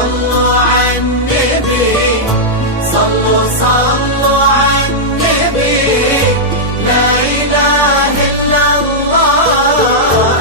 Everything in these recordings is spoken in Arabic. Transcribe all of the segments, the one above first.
صلوا على النبي، صلوا صلوا على النبي، لا إله إلا الله،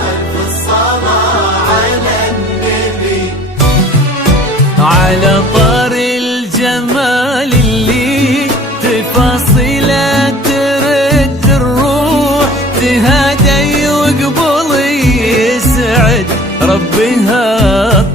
ألف الصلاة على النبي. على طار الجمال اللي تفاصيله ترد الروح، تهادي وقبل يسعد ربها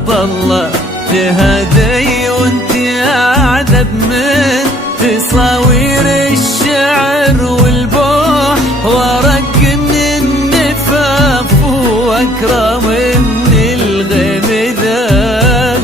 طلع، تهادي وانت اعذب من تصاوير الشعر والبوح، ورق من النفاف واكرم من الغيم ذا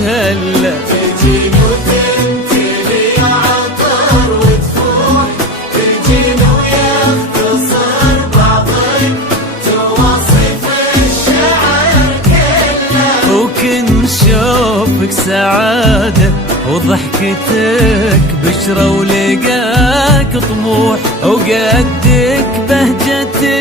هلا. تجين وتمتلي عطر وتفوح، تجين ويختصر بعضك تواصف الشعر كله، وكن شوفك سعادة وضحكتك بشرة ولقاك طموح، وقدك بهجة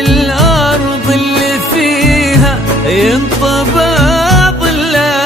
الأرض اللي فيها ينطبع ظلها.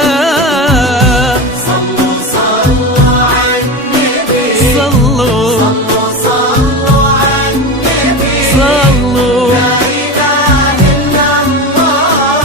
صلوا صلوا على النبي، صلوا صلوا صلوا على النبي، صلوا لا إله إلا الله،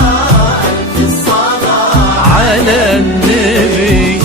ألف الصلاة على النبي.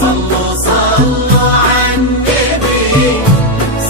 صلوا صلوا على النبي،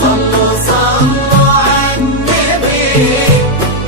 صلوا صلوا على النبي،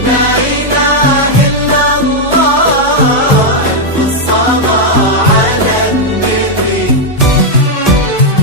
لا إله إلا الله، ألف الصلاة على النبي.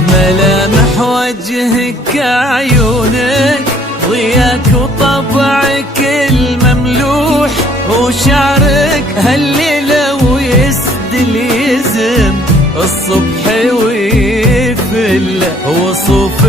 ملامح وجهك عيونك ضياك وطبعك المملوح، وشعرك هالليلة ويسدل يزم الصبح ويفل، وصوف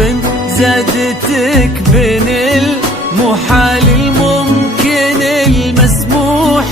زادتك بين المحال الممكن المسموح،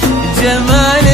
جمال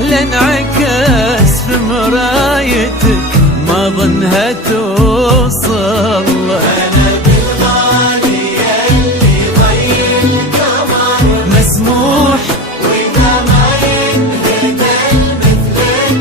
لانعكس في مرايتك ما ظنها توصل. أنا بالغالي اللي ضي القمر مسموح وإذا ما ينهدى مثلك،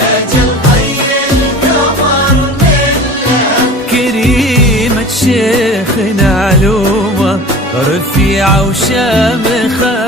أجل ضي القمر منك. كريمة شيخنا علومة رفيعة وشامخة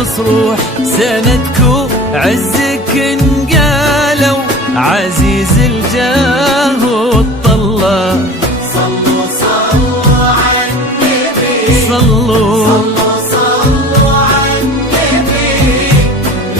الصروح، سندك وعزك انقالوا عزيز الجاه والطلة. صلوا صلوا على النبي، صلوا صلوا صلوا على النبي،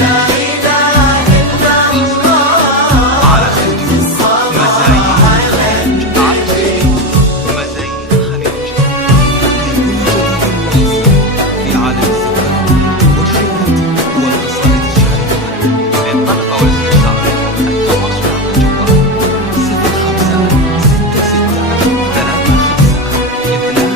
لا إله إلا الله، على الصلاة على النبي. ومزايد الخليج لكل جديد وحصري في عالم الزمان والشهرة والقصائد الشعرية. للطلبة والاستفسار التواصل على الجوال 05 66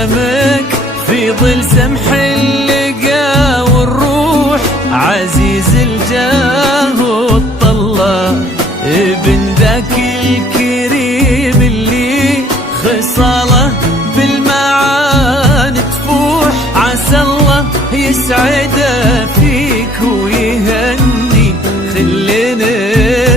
قدامك في ظل سمح اللقا والروح، عزيز الجاه والطلة ابن ذاك الكريم اللي خصاله بالمعاني تفوح. عسى الله يسعده فيك ويهني خلنا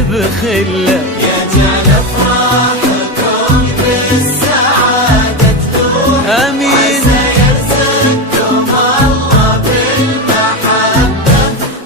بخله، يجعل افراحكم بالسعادة تلوح. آمين. عسى يرزقكم الله بالمحبة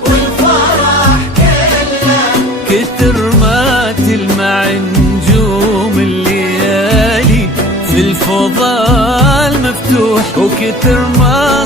والفرح كله. كتر ما تلمع نجوم الليالي في الفضاء المفتوح، وكتر ما